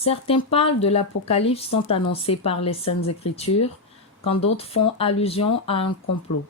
Certains parlent de l'Apocalypse sont annoncés par les Saintes Écritures, quand d'autres font allusion à un complot.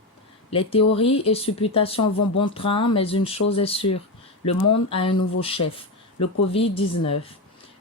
Les théories et supputations vont bon train, mais une chose est sûre, le monde a un nouveau chef, le Covid-19.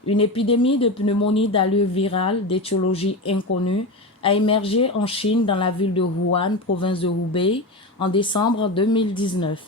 Une épidémie de pneumonie d'allure virale, d'étiologie inconnue, a émergé en Chine dans la ville de Wuhan, province de Hubei, en décembre 2019.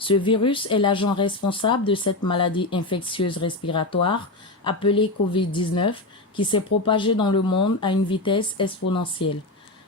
Ce virus est l'agent responsable de cette maladie infectieuse respiratoire appelée Covid-19 qui s'est propagée dans le monde à une vitesse exponentielle.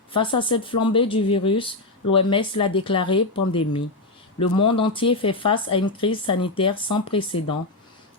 Face à cette flambée du virus, l'OMS l'a déclaré pandémie. Le monde entier fait face à une crise sanitaire sans précédent.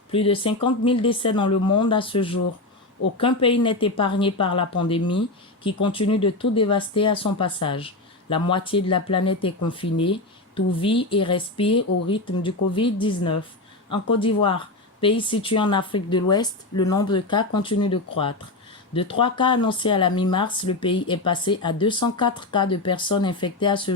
Plus de 50 000 décès dans le monde à ce jour. Aucun pays n'est épargné par la pandémie qui continue de tout dévaster à son passage. La moitié de la planète est confinée. Tout vit et respire au rythme du Covid-19. En Côte d'Ivoire, pays situé en Afrique de l'Ouest, le nombre de cas continue de croître. De 3 cas annoncés à la mi-mars, le pays est passé à 204 cas de personnes infectées à ce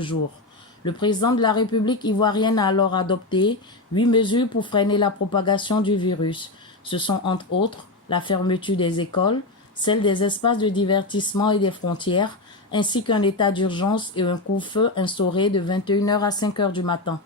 jour. Le président de la République ivoirienne a alors adopté 8 mesures pour freiner la propagation du virus. Ce sont entre autres la fermeture des écoles, celle des espaces de divertissement et des frontières, ainsi qu'un état d'urgence et un couvre-feu instauré de 21h à 5h du matin.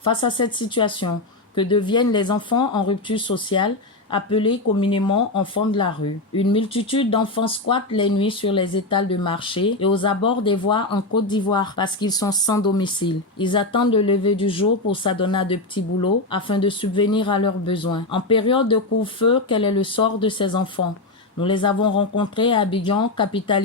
Face à cette situation, que deviennent les enfants en rupture sociale, appelés communément enfants de la rue? Une multitude d'enfants squattent les nuits sur les étals de marché et aux abords des voies en Côte d'Ivoire parce qu'ils sont sans domicile. Ils attendent le lever du jour pour s'adonner à de petits boulots afin de subvenir à leurs besoins. En période de couvre-feu, quel est le sort de ces enfants? Nous les avons rencontrés à Abidjan, capitale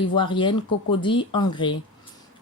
ivoirienne, Cocody, Angré.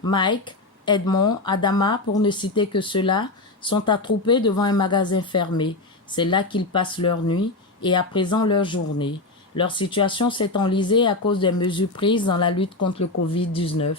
Mike, Edmond, Adama, pour ne citer que ceux-là, sont attroupés devant un magasin fermé. C'est là qu'ils passent leur nuit et à présent leur journée. Leur situation s'est enlisée à cause des mesures prises dans la lutte contre le Covid-19.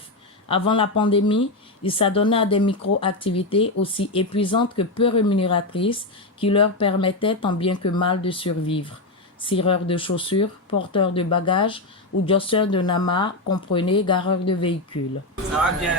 Avant la pandémie, ils s'adonnaient à des micro-activités aussi épuisantes que peu rémunératrices qui leur permettaient tant bien que mal de survivre. Cireurs de chaussures, porteurs de bagages ou josseurs de nama, comprenez, gareurs de véhicules. Ça va bien.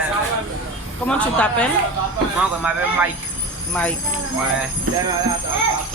Comment tu t'appelles? Moi, je m'appelle Mike. Mike. Ouais.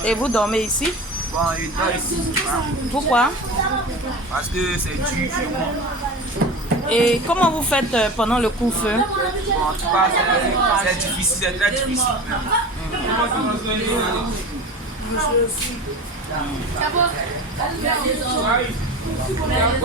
Et vous dormez ici? Bon, je dors ici. Pourquoi? Parce que c'est dur chez moi. Et comment vous faites pendant le couvre-feu? Bon, en tout cas, c'est difficile, c'est très difficile.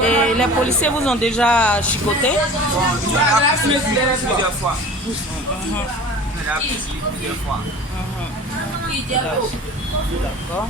Et les policiers vous ont déjà chicoté? Bon, tu l'as pris plusieurs fois. Tu l'as pris plusieurs fois. D'accord.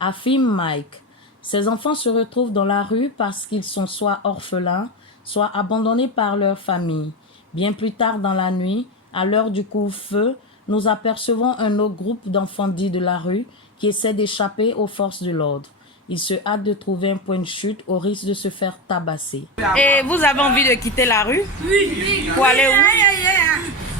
Affirme Mike. Ces enfants se retrouvent dans la rue parce qu'ils sont soit orphelins, soit abandonnés par leur famille. Bien plus tard dans la nuit, à l'heure du couvre-feu, nous apercevons un autre groupe d'enfants dits de la rue qui essaient d'échapper aux forces de l'ordre. Ils se hâtent de trouver un point de chute au risque de se faire tabasser. Et vous avez envie de quitter la rue? Oui. Pour aller où?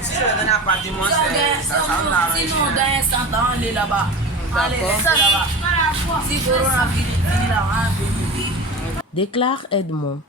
Si c'est dans un appartement, ça va l'arranger. Sinon, dans un 100 ans, on est là-bas. Allez, D'accord. là-bas. Si Corona finit là, on va venir. Déclare Edmond.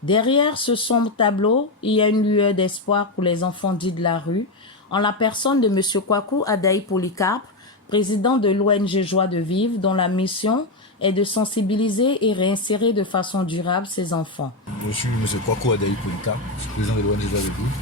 Derrière ce sombre tableau, il y a une lueur d'espoir pour les enfants dits de la rue, en la personne de M. Kwaku Adaï Polycarpe, président de l'ONG Joie de Vivre, dont la mission est de sensibiliser et réinsérer de façon durable ces enfants. Je suis M. Kwaku Adaï Polycarpe, je suis président de l'ONG Joie de Vivre.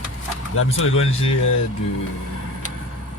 La mission de l'ONG est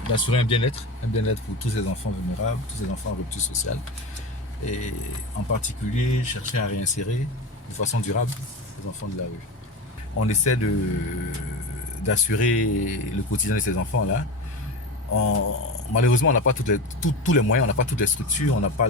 d'assurer un bien-être pour tous ces enfants vulnérables, tous ces enfants en rupture sociale, et en particulier chercher à réinsérer de façon durable les enfants de la rue. On essaie d'assurer le quotidien de ces enfants-là. Malheureusement, on n'a pas tous les moyens, on n'a pas toutes les structures, on n'a pas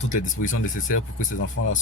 toutes les dispositions nécessaires pour que ces enfants-là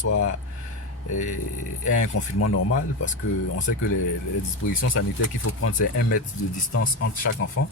aient un confinement normal, parce qu'on sait que les dispositions sanitaires qu'il faut prendre, c'est 1 mètre de distance entre chaque enfant,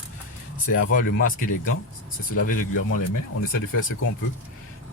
c'est avoir le masque et les gants, c'est se laver régulièrement les mains. On essaie de faire ce qu'on peut,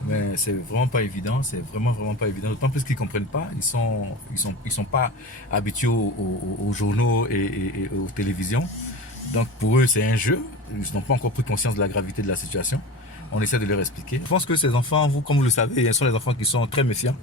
mais c'est vraiment pas évident, c'est vraiment pas évident, d'autant plus qu'ils comprennent pas, ils sont pas habitués aux journaux et aux télévisions. Donc pour eux c'est un jeu, ils n'ont pas encore pris conscience de la gravité de la situation. on essaie de leur expliquer. Je pense que ces enfants, vous, comme vous le savez, ce sont des enfants qui sont très méfiants.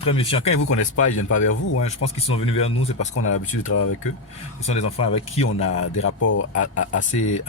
Très méfiants. Quand ils ne vous connaissent pas, ils ne viennent pas vers vous. Hein. Je pense qu'ils sont venus vers nous, c'est parce qu'on a l'habitude de travailler avec eux. Ce sont des enfants avec qui on a des rapports assez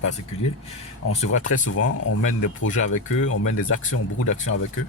particuliers. On se voit très souvent, on mène des projets avec eux, on mène des actions, beaucoup d'actions avec eux.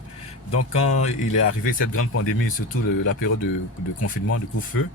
Donc quand il est arrivé cette grande pandémie, surtout la période de confinement, de couvre-feu,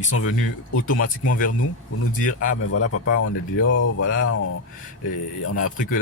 ils sont venus automatiquement vers nous pour nous dire ah mais voilà papa, on est dehors, voilà, on a appris que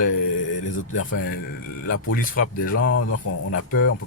la police frappe des gens, donc on a peur, on peut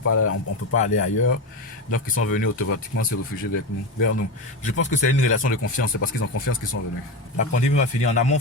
pas aller ailleurs. Donc ils sont venus automatiquement se réfugier vers nous. Je pense que c'est une relation de confiance, c'est parce qu'ils ont confiance qu'ils sont venus. La pandémie va finir. En amont,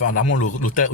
en amont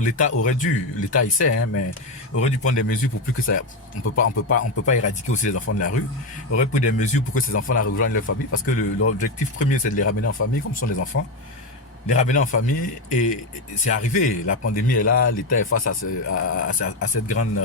l'État aurait dû, l'État il sait, hein, mais aurait dû prendre des mesures pour plus que ça, on peut pas éradiquer aussi les enfants de la rue. Aurait pris des mesures pour que ces enfants-là rejoignent leur famille, parce que l'objectif premier c'est de les ramener en famille, comme sont les enfants. Les ramener en famille, et c'est arrivé. La pandémie est là, l'État est face à cette grande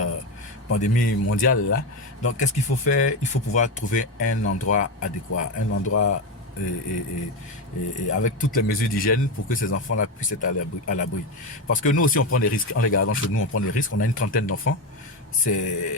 pandémie mondiale là. Donc qu'est-ce qu'il faut faire? Il faut pouvoir trouver un endroit adéquat, un endroit et avec toutes les mesures d'hygiène pour que ces enfants-là puissent être à l'abri. Parce que nous aussi on prend des risques, en les gardant chez nous on prend des risques, on a une trentaine d'enfants.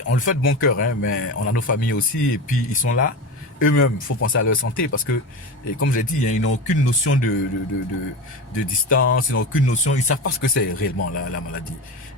On le fait de bon cœur, hein, mais on a nos familles aussi, et puis ils sont là. Eux-mêmes, il faut penser à leur santé parce que, et comme je l'ai dit, ils n'ont aucune notion de distance, ils n'ont aucune notion, ils ne savent pas ce que c'est réellement la maladie.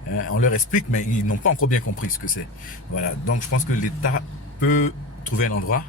Hein, on leur explique, mais ils n'ont pas encore bien compris ce que c'est. Voilà. Donc je pense que l'État peut trouver un endroit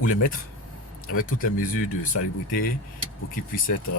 où les mettre avec toutes les mesures de salubrité pour qu'ils puissent être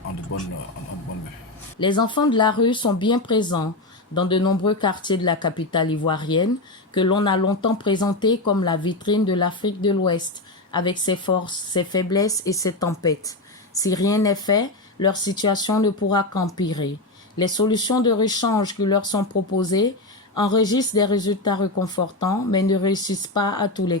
en bonne main. Les enfants de la rue sont bien présents dans de nombreux quartiers de la capitale ivoirienne que l'on a longtemps présenté comme la vitrine de l'Afrique de l'Ouest, avec ses forces, ses faiblesses et ses tempêtes. Si rien n'est fait, leur situation ne pourra qu'empirer. Les solutions de rechange qui leur sont proposées enregistrent des résultats réconfortants, mais ne réussissent pas à tous les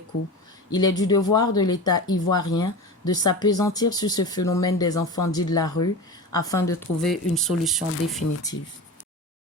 coups. Il est du devoir de l'État ivoirien de s'appesantir sur ce phénomène des enfants dits de la rue afin de trouver une solution définitive.